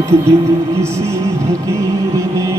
एक दिन किसी फकीर ने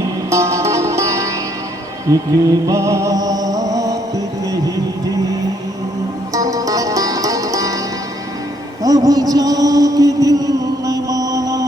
एक बात कही थी, अब जाके दिल न माना,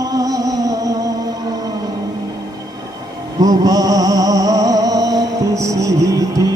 वो बात सही थी।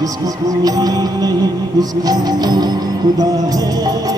जिसको कोई नहीं उसका तो खुदा है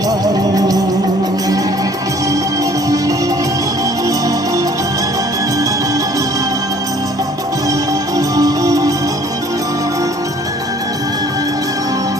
यारो।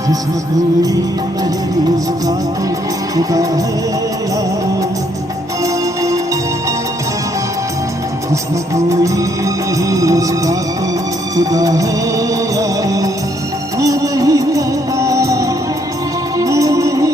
जिसमें कोई नहीं उसका तो खुदा है यार। जिसमें कोई नहीं उसका तो खुदा है यार। मैं नहीं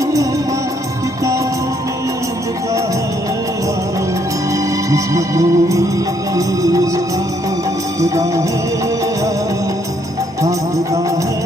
कहता किताबों में लिखा है यार। जिसमें कोई नहीं उसका तो खुदा है यार। हाँ खुदा है।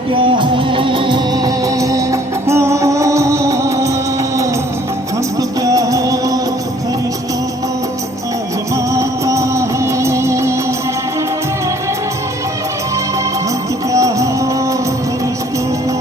क्या है हम तो क्या है फरिश्तों को आजमाता है। हम तो क्या है फरिश्तों को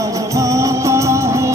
आजमाता है।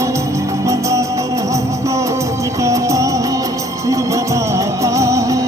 बनाकर हमको मिटाता है फिर बनाता है।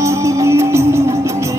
आदमी टूट के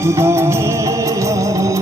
खुदा है यार।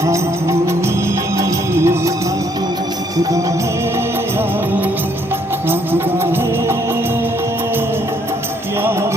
हाँ कोई नहीं उसका तो खुदा है यार। हाँ खुदा है यार।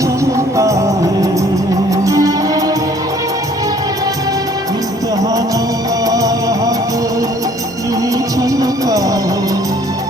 चलता है इम्तिहानों यहाँ तो यही चलता है।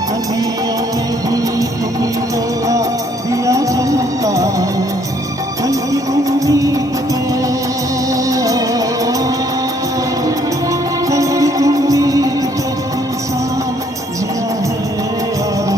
नदियों में भी उम्मीदों का दिया जलता है। कल की उम्मीद पे इंसान जिया है यार।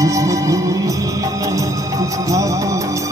जिसमें कोई नहीं उसका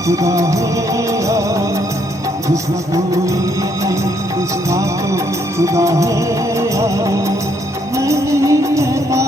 खुदा है यार। जिसमें कोई नहीं उसका तो खुदा है यार। मैं नहीं कहता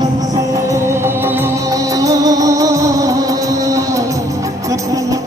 हमसे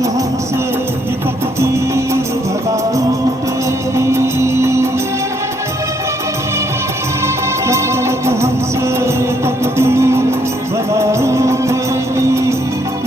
हमसे ये तकदीर भला रूठेगी। हमसे तकदीर भला रूठेगी।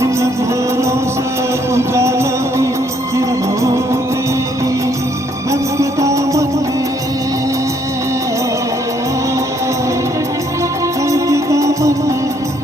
इन अंधेरों से उजाले की किरण उठेगी। मन के दामन में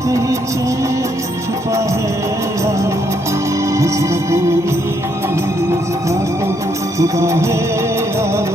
कहीं चैन छुपा है यार। जिसमें कोई नहीं उसका तो खुदा है यार।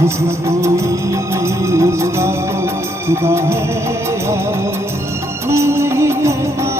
जिसमें कोई नहीं उसका तो खुदा है यार। मैं नहीं कहता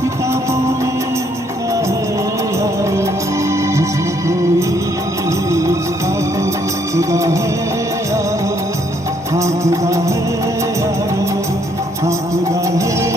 किताबों में लिखा है यार। जिसमें कोई नहीं उसका तो खुदा है यार। हाँ खुदा है यार। हाँ खुदा है।